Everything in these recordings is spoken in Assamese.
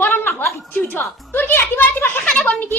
মৰম নহোৱা ভিক্ষি উঠ তোৰ কি ৰাতিপুৱা সেখানে বন নেকি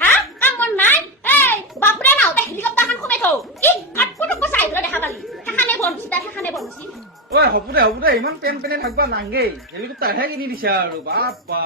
হা কাম বন নাই এই বাপৰে মাহতে হেলিকপ্টাৰখন সোমাই থৌ ই কাটপুটুকো চাইডৰ দেখা পালি সেখানে বনছি তাৰ সেখানে বনছি ঐ হ'ব দে ইমান পেনে থাকবা নাংগে হেলিকপ্টাৰহে কিনি দিছা আৰু বাপ্পা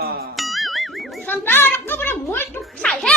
সন্তান একেবাৰে মই তোক চাইহে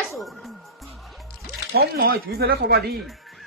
আছো কম নহয় ধুই পেলাই থবা দি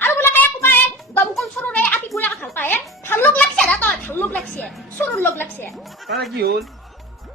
আৰু বোলে কাই কোবাই দমকল চৰুৰে আতি ঘুৰা ভাল পায় ভাল লগ লাগছে না তই ভাল লগ লাগছে চৰুৰ লগ লাগছে তাৰ কি হ'ল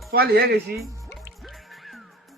ছোৱালীহে গৈছি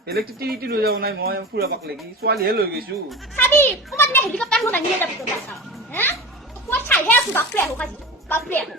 ইলেক্ট্ৰিচিটি লৈ যাব নাই মই ফুৰাবাক লাগি ছোৱালীহে লৈ গৈছো চাবি ক'বাত নে হেলিকপ্টাৰখন দাঙি লৈ যাবি তই চাওঁ হে মই চাইহে আছো বাপৰে আহো কাজি বাপৰে আহো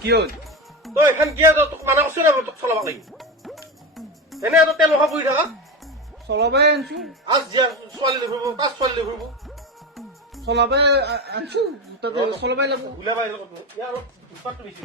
কি হ'ল তই এখন কি তোক মানা কৈছো না তোক চলাব লাগি এনে এটা তেল ৰখা পৰি থাকা চলাবাই আনছো আজ জিয়া ছোৱালী লৈ ফুৰিব তাত ছোৱালী লৈ ফুৰিব চলাবাই আনছো তাতে চলাবাই লাগব ওলাবাই ইয়াৰ অলপ উৎপাতটো বেছি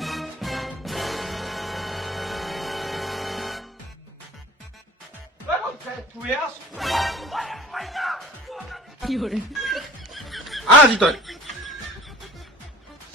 আজি তই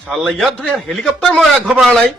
চাল্লা ইয়াত ধৰি হেলিকপ্টাৰ মই ৰাখিব পৰা নাই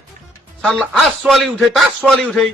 চাল্লা আজ ছোৱালী উঠে তাত ছোৱালী উঠে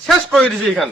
চেছ কৰি দিছে এইখন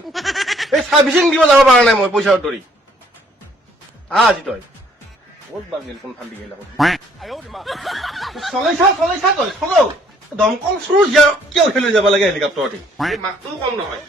এই চাৰ্ভিচিং দিব যাব পৰা নাই মই পইচা ধৰি আজি তই বহুত বাৰ গেল কোন ফালি গেল চলাইছা তই চলাও দমকল চুৰ কিয় উঠাই লৈ যাব লাগে হেলিকপ্টাৰতে মাকটোও কম নহয়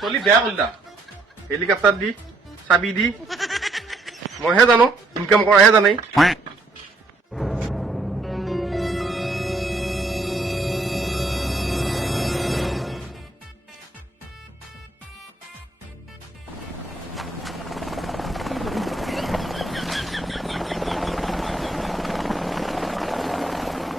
চলি বেয়া কৰিলা হেলিকপ্টাৰ দি চাবি দি মইহে জানো ইনকাম কৰাহে জানেই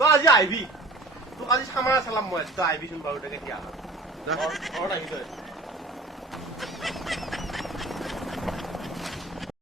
তই আজি আহিবি তোক আজি চামাৰা চালাম মই তই আহিবিচোন বাৰু তাকে দিয়া ঘৰত আহি তই